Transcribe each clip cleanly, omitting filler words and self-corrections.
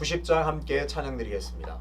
90장 함께 찬양 드리겠습니다.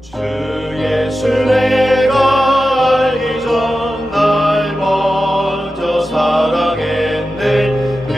주 예수 내가 알기 전 날 먼저 사랑했네. 그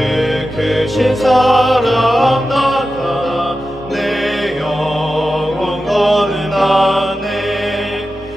크신 사랑 나타나 내 영혼 거듭났네.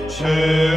주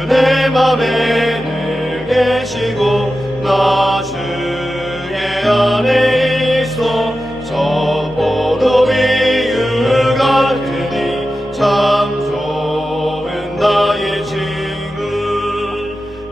내 맘에 늘 계시고 나 주의 안에 있어. 저 포도비유 같으니 참 좋은 나의 친구.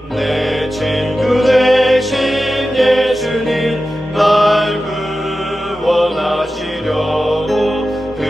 내 친구 대신 예수님 날 구원하시려고 그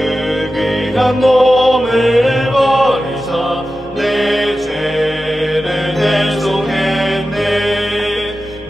귀한 몸을 버리사 내 죄를 대속했네.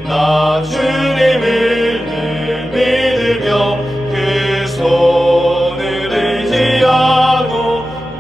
나 주님을 늘 믿으며 그 손을 의지하고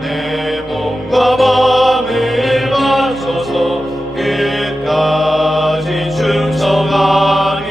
내 몸과 마음을 바쳐서 끝까지 충성하니.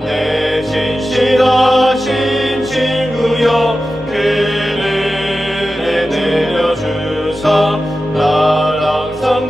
내 진실하신 친구여 그 은혜 내려주사 날 항상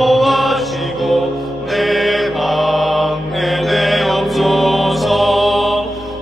보호하시고 내 방해 되옵소서.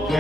그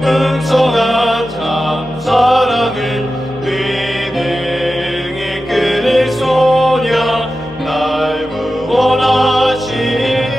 풍성한 참 사랑을 위능히 끊을 소냐. 날 구원하신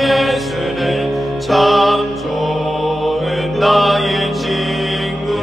예수는 참 좋은 나의 친구.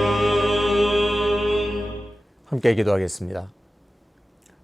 함께 기도하겠습니다.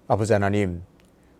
아버지 하나님,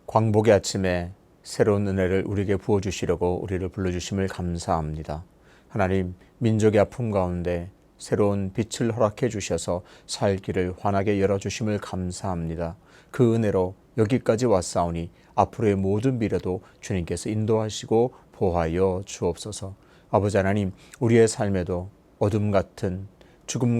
광복의 아침에 새로운 은혜를 우리에게 부어주시려고 우리를 불러주심을 감사합니다. 하나님, 민족의 아픔 가운데 새로운 빛을 허락해 주셔서 살 길을 환하게 열어주심을 감사합니다. 그 은혜로 여기까지 왔사오니 앞으로의 모든 미래도 주님께서 인도하시고 보호하여 주옵소서. 아버지 하나님, 우리의 삶에도 어둠 같은, 죽음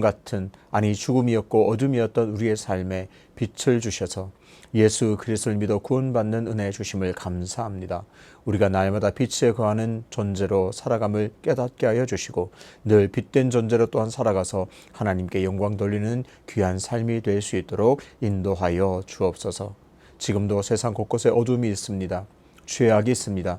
같은, 아니 죽음이었고 어둠이었던 우리의 삶에 빛을 주셔서 예수 그리스도를 믿어 구원받는 은혜 주심을 감사합니다. 우리가 날마다 빛에 거하는 존재로 살아감을 깨닫게 하여 주시고 늘 빛된 존재로 또한 살아가서 하나님께 영광 돌리는 귀한 삶이 될 수 있도록 인도하여 주옵소서. 지금도 세상 곳곳에 어둠이 있습니다. 죄악이 있습니다.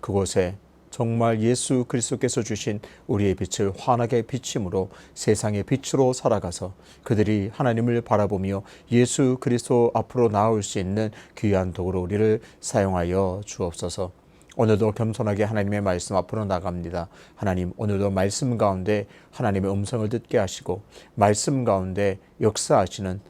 그곳에 정말 예수 그리스도께서 주신 우리의 빛을 환하게 비침으로 세상의 빛으로 살아가서 그들이 하나님을 바라보며 예수 그리스도 앞으로 나아올 수 있는 귀한 도구로 우리를 사용하여 주옵소서. 오늘도 겸손하게 하나님의 말씀 앞으로 나갑니다. 하나님, 오늘도 말씀 가운데 하나님의 음성을 듣게 하시고 말씀 가운데 역사하시는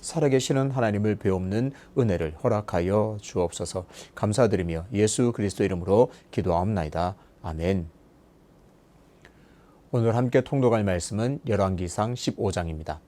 살아계시는 하나님을 배우는 은혜를 허락하여 주옵소서. 감사드리며 예수 그리스도 이름으로 기도하옵나이다. 아멘. 오늘 함께 통독할 말씀은 열왕기상 15장입니다.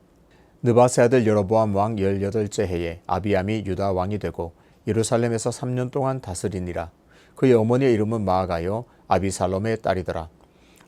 느바세 아들 여로보암 왕 18째 해에 아비암이 유다 왕이 되고 예루살렘에서 3년 동안 다스리니라. 그의 어머니의 이름은 마아가요 아비살롬의 딸이더라.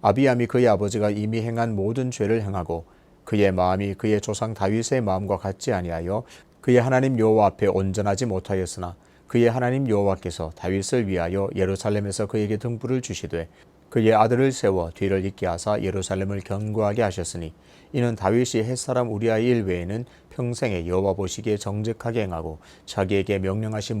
아비암이 그의 아버지가 이미 행한 모든 죄를 행하고 그의 마음이 그의 조상 다윗의 마음과 같지 아니하여 그의 하나님 여호와 앞에 온전하지 못하였으나 그의 하나님 여호와께서 다윗을 위하여 예루살렘에서 그에게 등불을 주시되 그의 아들을 세워 뒤를 잇게 하사 예루살렘을 견고하게 하셨으니 이는 다윗이 햇사람 우리아의 일 외에는 평생에 여호와 보시기에 정직하게 행하고 자기에게 명령하신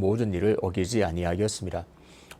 모든 일을 어기지 아니하였습니다.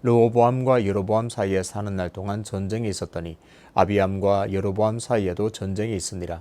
르호보암과 여로보암 사이에 사는 날 동안 전쟁이 있었더니 아비암과 여로보암 사이에도 전쟁이 있으니라.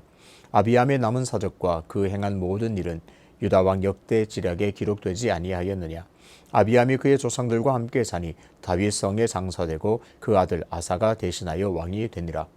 아비암의 남은 사적과 그 행한 모든 일은 유다 왕 역대 지략에 기록되지 아니하였느냐. 아비암이 그의 조상들과 함께 사니 다윗 성에 장사되고 그 아들 아사가 대신하여 왕이 되니라.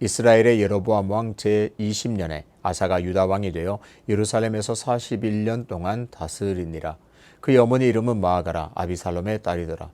이스라엘의 여로보암 왕 제20년에 아사가 유다 왕이 되어 예루살렘에서 41년 동안 다스리니라. 그의 어머니 이름은 마아가라 아비살롬의 딸이더라.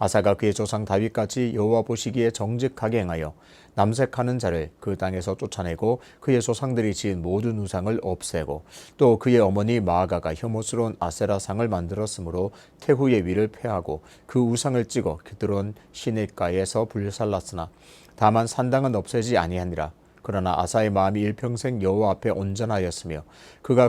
아사가 그의 조상 다윗같이 여호와 보시기에 정직하게 행하여 남색하는 자를 그 땅에서 쫓아내고 그의 조상들이 지은 모든 우상을 없애고 또 그의 어머니 마아가가 혐오스러운 아세라상을 만들었으므로 태후의 위를 폐하고 그 우상을 찍어 그들은 시냇가에서 불살랐으나 다만 산당은 없애지 아니하니라. 그러나 아사의 마음이 일평생 여호와 앞에 온전하였으며 그가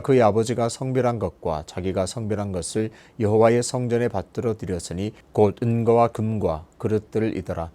그의 아버지가 성별한 것과 자기가 성별한 것을 여호와의 성전에 받들어 드렸으니 곧 은거와 금과 그릇들이더라.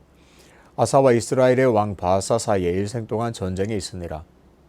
아사와 이스라엘의 왕 바하사 사이에 일생 동안 전쟁이 있으니라.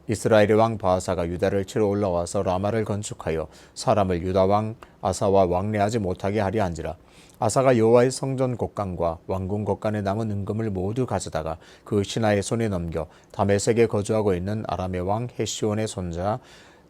이스라엘의 왕 바하사가 유다를 치러 올라와서 라마를 건축하여 사람을 유다 왕 아사와 왕래하지 못하게 하려 한지라. 아사가 여호와의 성전 곳간과 왕궁 곳간에 남은 은금을 모두 가져다가 그 신하의 손에 넘겨 다메섹에 거주하고 있는 아람의 왕 헤시온의 손자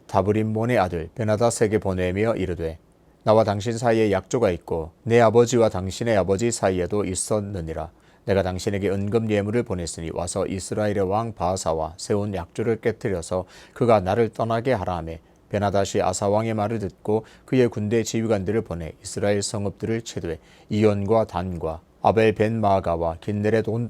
다브림몬의 아들 베나닷에게 보내며 이르되 나와 당신 사이에 약조가 있고 내 아버지와 당신의 아버지 사이에도 있었느니라. 내가 당신에게 은금 예물을 보냈으니 와서 이스라엘의 왕 바하사와 세운 약조를 깨뜨려서 그가 나를 떠나게 하라 하매 베나닷이 아사 왕의 말을 듣고 그의 군대 지휘관들을 보내 이스라엘 성읍들을 채도해 이온과 단과 아벨 벤 마가와 긴네렛 온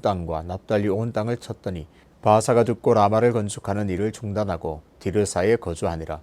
땅과 납달리 온 땅을 쳤더니 바하사가 듣고 라마를 건축하는 일을 중단하고 디르사에 거주하니라.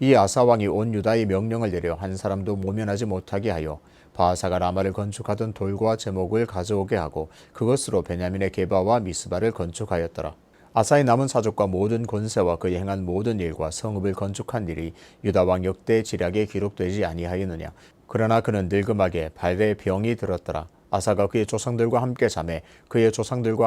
이 아사 왕이 온 유다의 명령을 내려 한 사람도 모면하지 못하게 하여 바하사가 라마를 건축하던 돌과 제목을 가져오게 하고 그것으로 베냐민의 게바와 미스바를 건축하였더라. 아사의 남은 사족과 모든 권세와 그의 행한 모든 일과 성읍을 건축한 일이 유다 왕 역대 지략에 기록되지 아니하였느냐. 그러나 그는 늙음하게 발에 병이 들었더라. 아사가 그의 조상들과 함께 잠에 그의 조상들과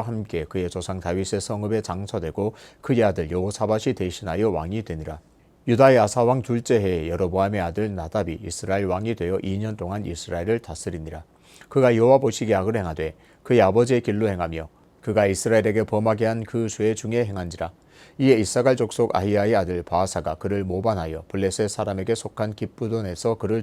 함께 그의 조상 다윗의 성읍에 장사되고 그의 아들 여호사밧이 대신하여 왕이 되니라. 유다의 아사 왕 둘째 해에 여로보암의 아들 나답이 이스라엘 왕이 되어 2년 동안 이스라엘을 다스리니라. 그가 여호와 보시기에 악을 행하되 그의 아버지의 길로 행하며 그가 이스라엘에게 범하게 한 그 죄 중에 행한지라. 이에 이사갈 족속 아히야의 아들 바하사가 그를 모반하여 블레셋 사람에게 속한 깁부돈에서 그를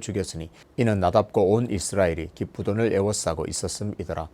죽였으니 이는 나답과 온 이스라엘이 깁부돈을 애워싸고 있었음이더라.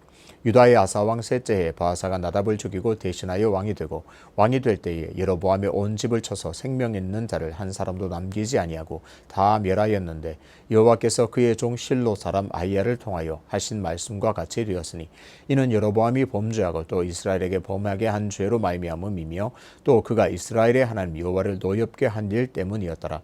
유다의 아사 왕 셋째 해에 바하사가 나답을 죽이고 대신하여 왕이 되고 왕이 될 때에 여로보암의 온 집을 쳐서 생명 있는 자를 한 사람도 남기지 아니하고 다 멸하였는데 여호와께서 그의 종 실로 사람 아히야를 통하여 하신 말씀과 같이 되었으니 이는 여로보암이 범죄하고 또 이스라엘에게 범하게 한 죄로 말미암음이며 또 그가 이스라엘의 하나님 여호와를 노엽게 한 일 때문이었더라.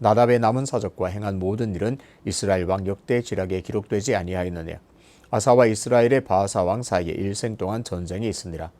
나답의 남은 사적과 행한 모든 일은 이스라엘 왕 역대 지략에 기록되지 아니하였느냐. 아사와 이스라엘의 바하사 왕 사이에 일생 동안 전쟁이 있으니라.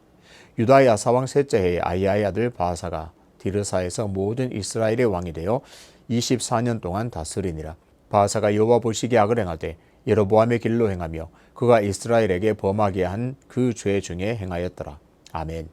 유다의 아사 왕 셋째 해에 아히야의 아들 바하사가 디르사에서 모든 이스라엘의 왕이 되어 24년 동안 다스리니라. 바하사가 여호와 보시기에 악을 행하되 여로보암의 길로 행하며 그가 이스라엘에게 범하게 한 그 죄 중에 행하였더라. 아멘.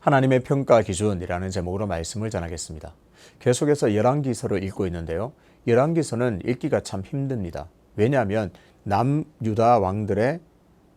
하나님의 평가 기준이라는 제목으로 말씀을 전하겠습니다. 계속해서 열왕기서를 읽고 있는데요. 열왕기서는 읽기가 참 힘듭니다. 왜냐하면 남유다 왕들의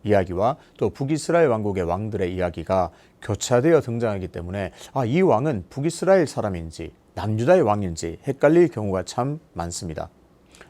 이야기와 또 북이스라엘 왕국의 왕들의 이야기가 교차되어 등장하기 때문에 이 왕은 북이스라엘 사람인지 남유다의 왕인지 헷갈릴 경우가 참 많습니다.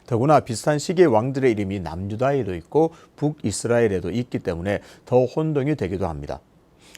더구나 비슷한 시기의 왕들의 이름이 남유다에도 있고 북이스라엘에도 있기 때문에 더 혼동이 되기도 합니다.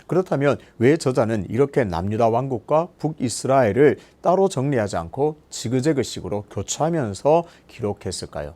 그렇다면 왜 저자는 이렇게 남유다 왕국과 북이스라엘을 따로 정리하지 않고 지그재그식으로 교차하면서 기록했을까요?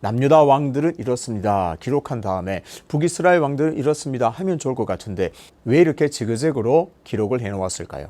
남유다 왕들은 이렇습니다. 기록한 다음에 북이스라엘 왕들은 이렇습니다. 하면 좋을 것 같은데 왜 이렇게 지그재그로 기록을 해놓았을까요?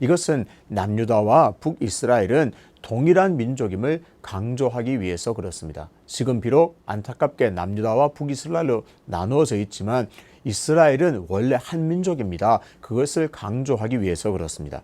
이것은 남유다와 북이스라엘은 동일한 민족임을 강조하기 위해서 그렇습니다. 지금 비록 안타깝게 남유다와 북이스라엘로 나누어져 있지만 이스라엘은 원래 한 민족입니다. 그것을 강조하기 위해서 그렇습니다.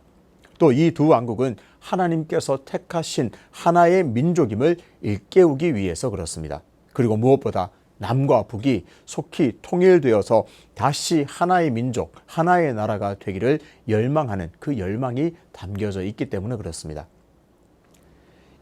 또 이 두 왕국은 하나님께서 택하신 하나의 민족임을 일깨우기 위해서 그렇습니다. 그리고 무엇보다 남과 북이 속히 통일되어서 다시 하나의 민족, 하나의 나라가 되기를 열망하는 그 열망이 담겨져 있기 때문에 그렇습니다.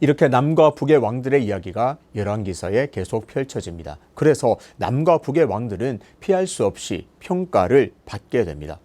이렇게 남과 북의 왕들의 이야기가 열왕기서에 계속 펼쳐집니다. 그래서 남과 북의 왕들은 피할 수 없이 평가를 받게 됩니다.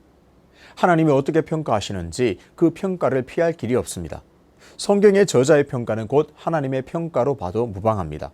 하나님이 어떻게 평가하시는지 그 평가를 피할 길이 없습니다. 성경의 저자의 평가는 곧 하나님의 평가로 봐도 무방합니다.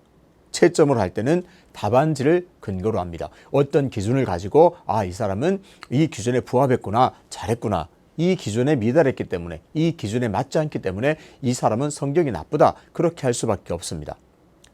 채점을 할 때는 답안지를 근거로 합니다. 어떤 기준을 가지고 이 사람은 이 기준에 부합했구나, 잘했구나. 이 기준에 미달했기 때문에, 이 기준에 맞지 않기 때문에 이 사람은 성격이 나쁘다. 그렇게 할 수밖에 없습니다.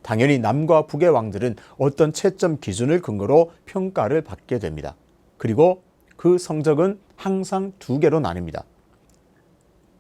당연히 남과 북의 왕들은 어떤 채점 기준을 근거로 평가를 받게 됩니다. 그리고 그 성적은 항상 두 개로 나뉩니다.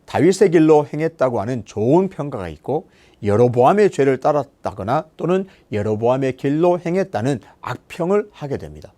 다윗의 길로 행했다고 하는 좋은 평가가 있고 여로보암의 죄를 따랐다거나 또는 여로보암의 길로 행했다는 악평을 하게 됩니다.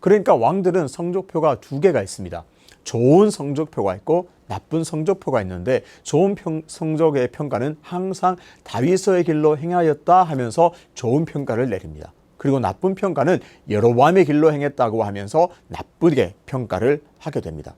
그러니까 왕들은 성적표가 두 개가 있습니다. 좋은 성적표가 있고 나쁜 성적표가 있는데 좋은 성적의 평가는 항상 다윗의 길로 행하였다 하면서 좋은 평가를 내립니다. 그리고 나쁜 평가는 여로보암의 길로 행했다고 하면서 나쁘게 평가를 하게 됩니다.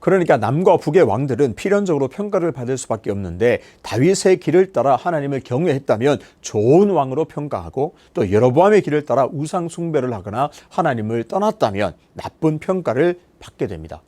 그러니까 남과 북의 왕들은 필연적으로 평가를 받을 수밖에 없는데 다윗의 길을 따라 하나님을 경외했다면 좋은 왕으로 평가하고 또 여로보암의 길을 따라 우상 숭배를 하거나 하나님을 떠났다면 나쁜 평가를 받게 됩니다.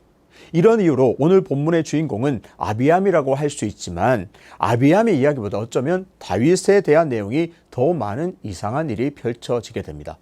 이런 이유로 오늘 본문의 주인공은 아비암이라고 할 수 있지만 아비암의 이야기보다 어쩌면 다윗에 대한 내용이 더 많은 이상한 일이 펼쳐지게 됩니다.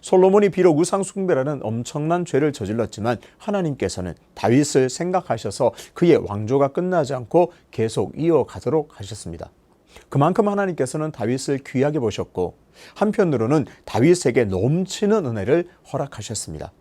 솔로몬이 비록 우상 숭배라는 엄청난 죄를 저질렀지만 하나님께서는 다윗을 생각하셔서 그의 왕조가 끝나지 않고 계속 이어가도록 하셨습니다. 그만큼 하나님께서는 다윗을 귀하게 보셨고 한편으로는 다윗에게 넘치는 은혜를 허락하셨습니다.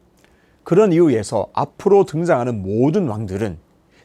그런 이유에서 앞으로 등장하는 모든 왕들은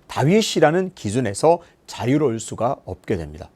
다윗이라는 기준에서 자유로울 수가 없게 됩니다.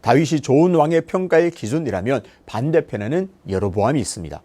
다윗이 좋은 왕의 평가의 기준이라면 반대편에는 여로보암이 있습니다.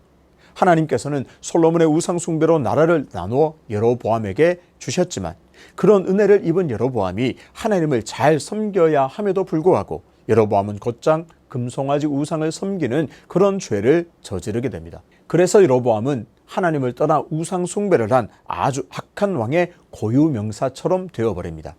하나님께서는 솔로몬의 우상 숭배로 나라를 나누어 여로보암에게 주셨지만 그런 은혜를 입은 여로보암이 하나님을 잘 섬겨야 함에도 불구하고 여로보암은 곧장 금송아지 우상을 섬기는 그런 죄를 저지르게 됩니다. 그래서 여로보암은 하나님을 떠나 우상 숭배를 한 아주 악한 왕의 고유명사처럼 되어버립니다.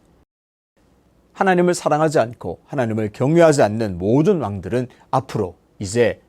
하나님을 사랑하지 않고 하나님을 경외하지 않는 모든 왕들은 앞으로 이제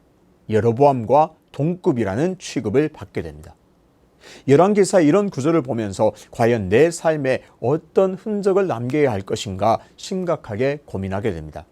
여로보암과 동급이라는 취급을 받게 됩니다. 열왕기사의 이런 구절을 보면서 과연 내 삶에 어떤 흔적을 남겨야 할 것인가 심각하게 고민하게 됩니다.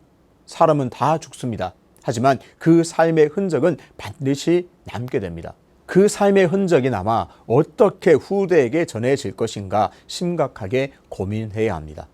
사람은 다 죽습니다. 하지만 그 삶의 흔적은 반드시 남게 됩니다. 그 삶의 흔적이 남아 어떻게 후대에게 전해질 것인가 심각하게 고민해야 합니다.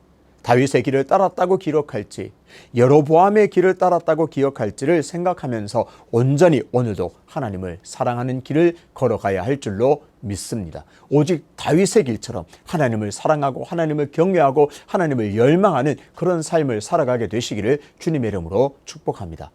다윗의 길을 따랐다고 기록할지 여로보암의 길을 따랐다고 기억할지를 생각하면서 온전히 오늘도 하나님을 사랑하는 길을 걸어가야 할 줄로 믿습니다. 오직 다윗의 길처럼 하나님을 사랑하고 하나님을 경외하고 하나님을 열망하는 그런 삶을 살아가게 되시기를 주님의 이름으로 축복합니다.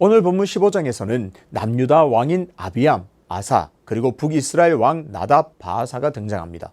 오늘 본문 15장에서는 남유다 왕인 아비암, 아사 그리고 북이스라엘 왕 나답, 바아사가 등장합니다.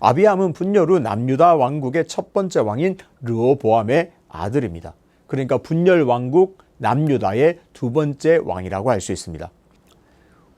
아비암은 분열 후 남유다 왕국의 첫 번째 왕인 르호보암의 아들입니다. 그러니까 분열 왕국 남유다의 두 번째 왕이라고 할 수 있습니다.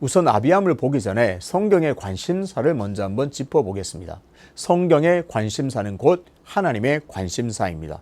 우선 아비암을 보기 전에 성경의 관심사를 먼저 한번 짚어보겠습니다. 성경의 관심사는 곧 하나님의 관심사입니다.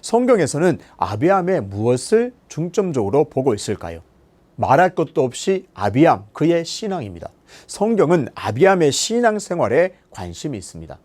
성경에서는 아비암의 무엇을 중점적으로 보고 있을까요? 말할 것도 없이 아비암, 그의 신앙입니다. 성경은 아비암의 신앙생활에 관심이 있습니다.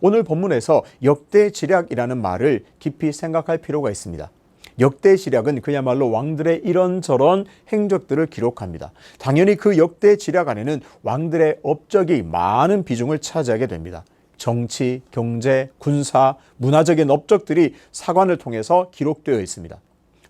오늘 본문에서 역대지략이라는 말을 깊이 생각할 필요가 있습니다. 역대지략은 그야말로 왕들의 이런저런 행적들을 기록합니다. 당연히 그 역대지략 안에는 왕들의 업적이 많은 비중을 차지하게 됩니다. 정치, 경제, 군사, 문화적인 업적들이 사관을 통해서 기록되어 있습니다.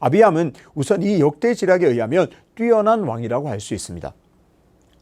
아비암은 우선 이 역대지략에 의하면 뛰어난 왕이라고 할 수 있습니다.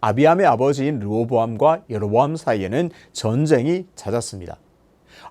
아비암의 아버지인 르호보암과 여로보암 사이에는 전쟁이 잦았습니다.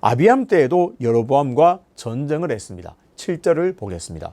아비암 때에도 여로보암과 전쟁을 했습니다. 7절을 보겠습니다.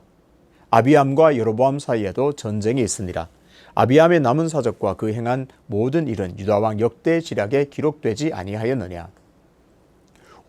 아비암과 여로보암 사이에도 전쟁이 있으니라. 아비암의 남은 사적과 그 행한 모든 일은 유다왕 역대지략에 기록되지 아니하였느냐.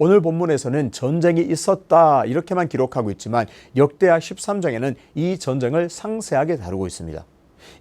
오늘 본문에서는 전쟁이 있었다 이렇게만 기록하고 있지만 역대하 13장에는 이 전쟁을 상세하게 다루고 있습니다.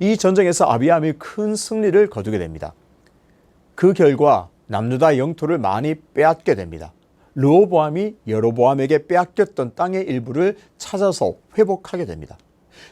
이 전쟁에서 아비암이 큰 승리를 거두게 됩니다. 그 결과 남유다 영토를 많이 빼앗게 됩니다. 르호보암이 여로보암에게 빼앗겼던 땅의 일부를 찾아서 회복하게 됩니다.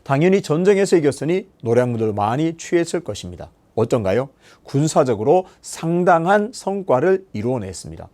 당연히 전쟁에서 이겼으니 노략물을 많이 취했을 것입니다. 어떤가요? 군사적으로 상당한 성과를 이루어냈습니다.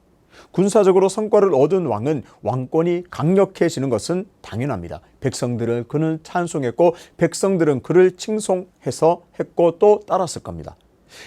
군사적으로 성과를 얻은 왕은 왕권이 강력해지는 것은 당연합니다. 백성들은 그를 찬송했고 백성들은 그를 칭송해서 했고 또 따랐을 겁니다.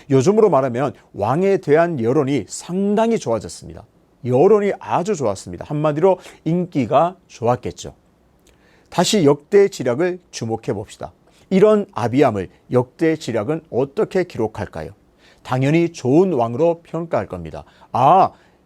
요즘으로 말하면 왕에 대한 여론이 상당히 좋아졌습니다. 여론이 아주 좋았습니다. 한마디로 인기가 좋았겠죠. 다시 역대지략을 주목해 봅시다. 이런 아비암을 역대지략은 어떻게 기록할까요? 당연히 좋은 왕으로 평가할 겁니다.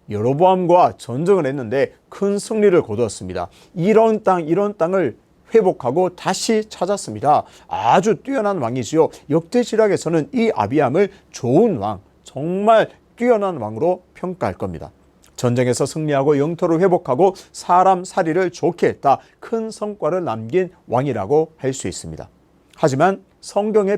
여로보암과 전쟁을 했는데 큰 승리를 거두었습니다. 이런 땅을 회복하고 다시 찾았습니다. 아주 뛰어난 왕이지요. 역대지략에서는 이 아비암을 좋은 왕, 정말 뛰어난 왕으로 평가할 겁니다. 전쟁에서 승리하고 영토를 회복하고 사람 살이를 좋게 했다. 큰 성과를 남긴 왕이라고 할 수 있습니다. 하지만 성경의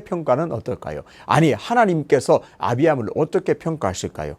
평가는 어떨까요? 아니, 하나님께서 아비암을 어떻게 평가하실까요?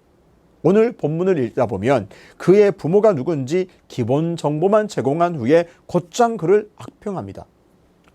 오늘 본문을 읽다 보면 그의 부모가 누군지 기본 정보만 제공한 후에 곧장 그를 악평합니다.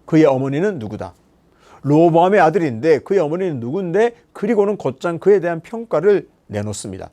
그의 어머니는 누구다? 르호보암의 아들인데 그의 어머니는 누군데? 그리고는 곧장 그에 대한 평가를 내놓습니다.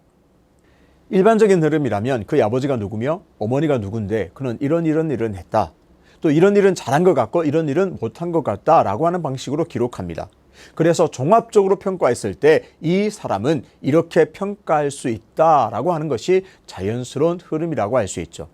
일반적인 흐름이라면 그의 아버지가 누구며 어머니가 누군데 그는 이런 일은 했다. 또 이런 일은 잘한 것 같고 이런 일은 못한 것 같다라고 하는 방식으로 기록합니다. 그래서 종합적으로 평가했을 때 이 사람은 이렇게 평가할 수 있다라고 하는 것이 자연스러운 흐름이라고 할 수 있죠.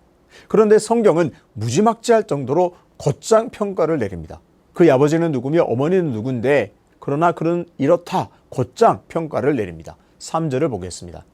그런데 성경은 무지막지할 정도로 곧장 평가를 내립니다. 그의 아버지는 누구며 어머니는 누군데 그러나 그는 이렇다 곧장 평가를 내립니다. 3절을 보겠습니다.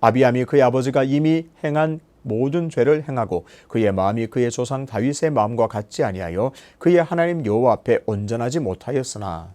아비암이 그의 아버지가 이미 행한 모든 죄를 행하고 그의 마음이 그의 조상 다윗의 마음과 같지 아니하여 그의 하나님 여호와 앞에 온전하지 못하였으나.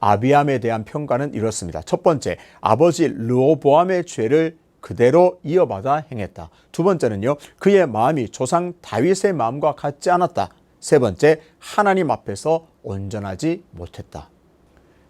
아비암에 대한 평가는 이렇습니다. 첫 번째, 아버지 르호보암의 죄를 그대로 이어받아 행했다. 두 번째는요, 그의 마음이 조상 다윗의 마음과 같지 않았다. 세 번째, 하나님 앞에서 온전하지 못했다.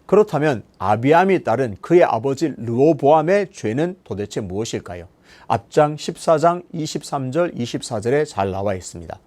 그렇다면 아비암이 따른 그의 아버지 르호보암의 죄는 도대체 무엇일까요? 앞장 14장 23절 24절에 잘 나와 있습니다.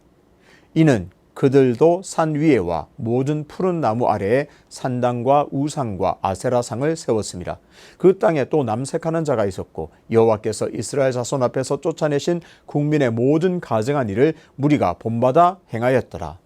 이는 그들도 산 위에와 모든 푸른 나무 아래에 산당과 우상과 아세라상을 세웠습니다. 그 땅에 또 남색하는 자가 있었고 여호와께서 이스라엘 자손 앞에서 쫓아내신 국민의 모든 가증한 일을 무리가 본받아 행하였더라.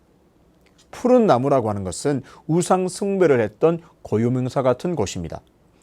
푸른 나무라고 하는 것은 우상 숭배를 했던 고유명사 같은 곳입니다.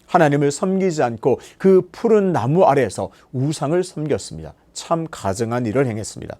하나님을 섬기지 않고 그 푸른 나무 아래에서 우상을 섬겼습니다. 참 가증한 일을 행했습니다.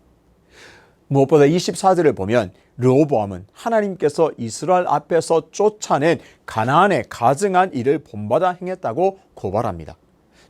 무엇보다 24절을 보면 르호보암은 하나님께서 이스라엘 앞에서 쫓아낸 가나안의 가증한 일을 본받아 행했다고 고발합니다.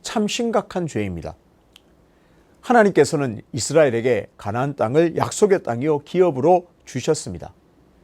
참 심각한 죄입니다. 하나님께서는 이스라엘에게 가나안 땅을 약속의 땅이요 기업으로 주셨습니다.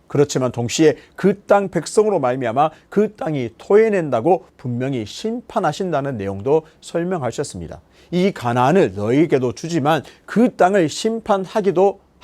그렇지만 동시에 그 땅 백성으로 말미암아 그 땅이 토해낸다고 분명히 심판하신다는 내용도 설명하셨습니다. 이 가나안을 너희에게도 주지만 그 땅을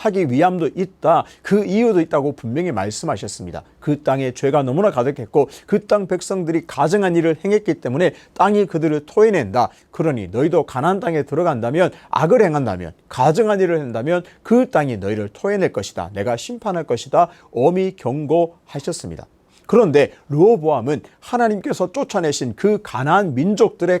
하기 위함도 있다. 그 이유도 있다고 분명히 말씀하셨습니다. 그 땅에 죄가 너무나 가득했고 그 땅 백성들이 가증한 일을 행했기 때문에 땅이 그들을 토해낸다. 그러니 너희도 가나안 땅에 들어간다면 악을 행한다면 가증한 일을 한다면 그 땅이 너희를 토해낼 것이다. 내가 심판할 것이다. 엄히 경고하셨습니다. 그런데 르호보암은 하나님께서 쫓아내신 그 가나안 민족들의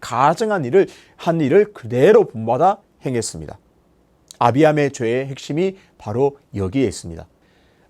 가증한 일을 그대로 본받아 행했습니다. 아비암의 죄의 핵심이 바로 여기에 있습니다.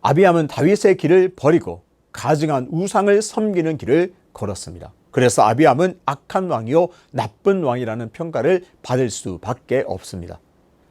아비암은 다윗의 길을 버리고 가증한 우상을 섬기는 길을 걸었습니다. 그래서 아비암은 악한 왕이요 나쁜 왕이라는 평가를 받을 수밖에 없습니다.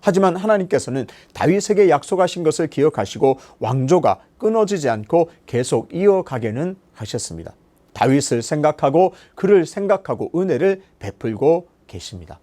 하지만 하나님께서는 다윗에게 약속하신 것을 기억하시고 왕조가 끊어지지 않고 계속 이어가게는 하셨습니다. 다윗을 생각하고 그를 생각하고 은혜를 베풀고 계십니다.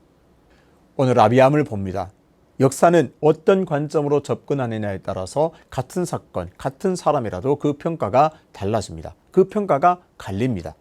오늘 아비암을 봅니다. 역사는 어떤 관점으로 접근하느냐에 따라서 같은 사건, 같은 사람이라도 그 평가가 달라집니다. 그 평가가 갈립니다.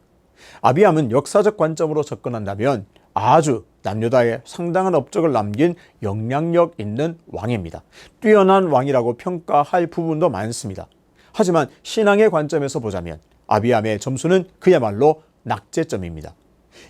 아비암은 역사적 관점으로 접근한다면 아주 남유다에 상당한 업적을 남긴 영향력 있는 왕입니다. 뛰어난 왕이라고 평가할 부분도 많습니다. 하지만 신앙의 관점에서 보자면 아비암의 점수는 그야말로 낙제점입니다.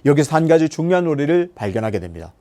여기서 한 가지 중요한 원리를 발견하게 됩니다.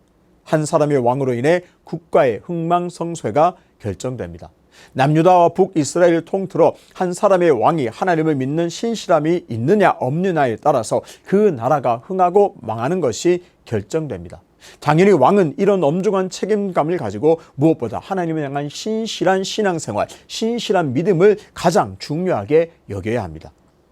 한 사람의 왕으로 인해 국가의 흥망성쇠가 결정됩니다. 남유다와 북이스라엘을 통틀어 한 사람의 왕이 하나님을 믿는 신실함이 있느냐 없느냐에 따라서 그 나라가 흥하고 망하는 것이 결정됩니다. 당연히 왕은 이런 엄중한 책임감을 가지고 무엇보다 하나님을 향한 신실한 신앙생활, 신실한 믿음을 가장 중요하게 여겨야 합니다.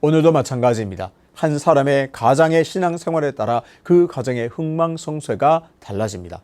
오늘도 마찬가지입니다. 한 사람의 가장의 신앙생활에 따라 그 가정의 흥망성쇠가 달라집니다.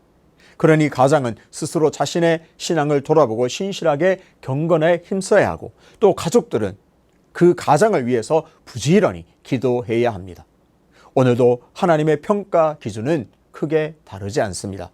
그러니 가장은 스스로 자신의 신앙을 돌아보고 신실하게 경건에 힘써야 하고 또 가족들은 그 가장을 위해서 부지런히 기도해야 합니다. 오늘도 하나님의 평가 기준은 크게 다르지 않습니다.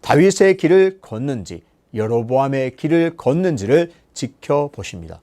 다윗의 길을 걷는지 여로보암의 길을 걷는지를 지켜보십니다.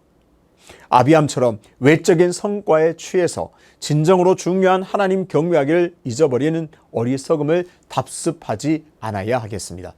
아비암처럼 외적인 성과에 취해서 진정으로 중요한 하나님 경외하기를 잊어버리는 어리석음을 답습하지 않아야 하겠습니다.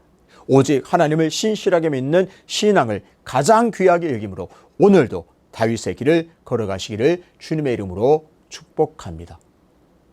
오직 하나님을 신실하게 믿는 신앙을 가장 귀하게 여김으로 오늘도 다윗의 길을 걸어가시기를 주님의 이름으로 축복합니다.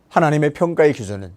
하나님의 평가의 기준은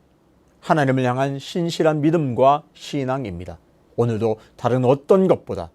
하나님을 향한 신실한 믿음과 신앙입니다. 오늘도 다른 어떤 것보다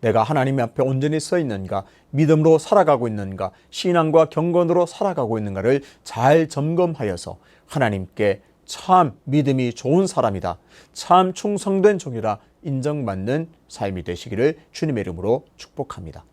내가 하나님 앞에 온전히 서 있는가, 믿음으로 살아가고 있는가, 신앙과 경건으로 살아가고 있는가를 잘 점검하여서 하나님께 참 믿음이 좋은 사람이다, 참 충성된 종이라 인정받는 삶이 되시기를 주님의 이름으로 축복합니다.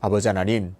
아버지 하나님,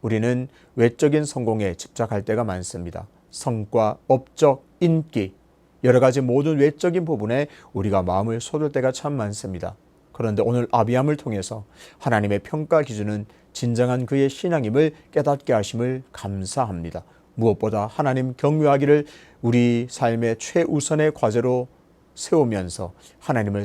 우리는 외적인 성공에 집착할 때가 많습니다. 성과, 업적, 인기, 여러 가지 모든 외적인 부분에 우리가 마음을 쏟을 때가 참 많습니다. 그런데 오늘 아비암을 통해서 하나님의 평가 기준은 진정한 그의 신앙임을 깨닫게 하심을 감사합니다. 무엇보다 하나님 경외하기를 우리 삶의 최우선의 과제로 세우면서 하나님을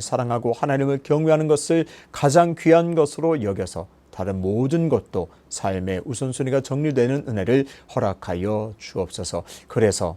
사랑하고 하나님을 경외하는 것을 가장 귀한 것으로 여겨서 다른 모든 것도 삶의 우선순위가 정리되는 은혜를 허락하여 주옵소서. 그래서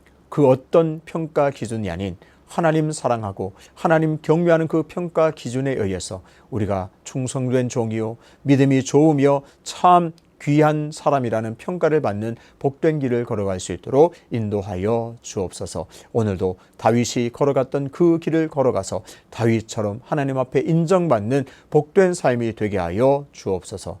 그 어떤 평가 기준이 아닌 하나님 사랑하고 하나님 경외하는 그 평가 기준에 의해서 우리가 충성된 종이요 믿음이 좋으며 참 귀한 사람이라는 평가를 받는 복된 길을 걸어갈 수 있도록 인도하여 주옵소서. 오늘도 다윗이 걸어갔던 그 길을 걸어가서 다윗처럼 하나님 앞에 인정받는 복된 삶이 되게 하여 주옵소서.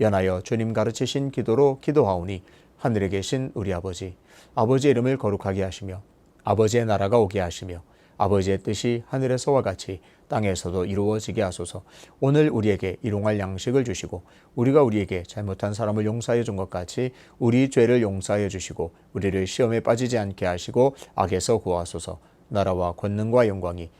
연하여 주님 가르치신 기도로 기도하오니 하늘에 계신 우리 아버지, 아버지의 이름을 거룩하게 하시며 아버지의 나라가 오게 하시며 아버지의 뜻이 하늘에서와 같이 땅에서도 이루어지게 하소서. 오늘 우리에게 일용할 양식을 주시고 우리가 우리에게 잘못한 사람을 용서해 준 것 같이 우리 죄를 용서해 주시고 우리를 시험에 빠지지 않게 하시고 악에서 구하소서. 나라와 권능과 영광이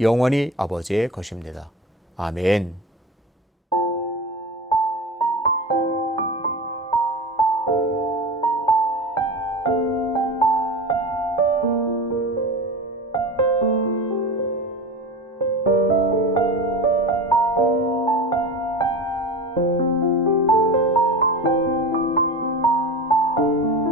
영원히 아버지의 것입니다. 아멘.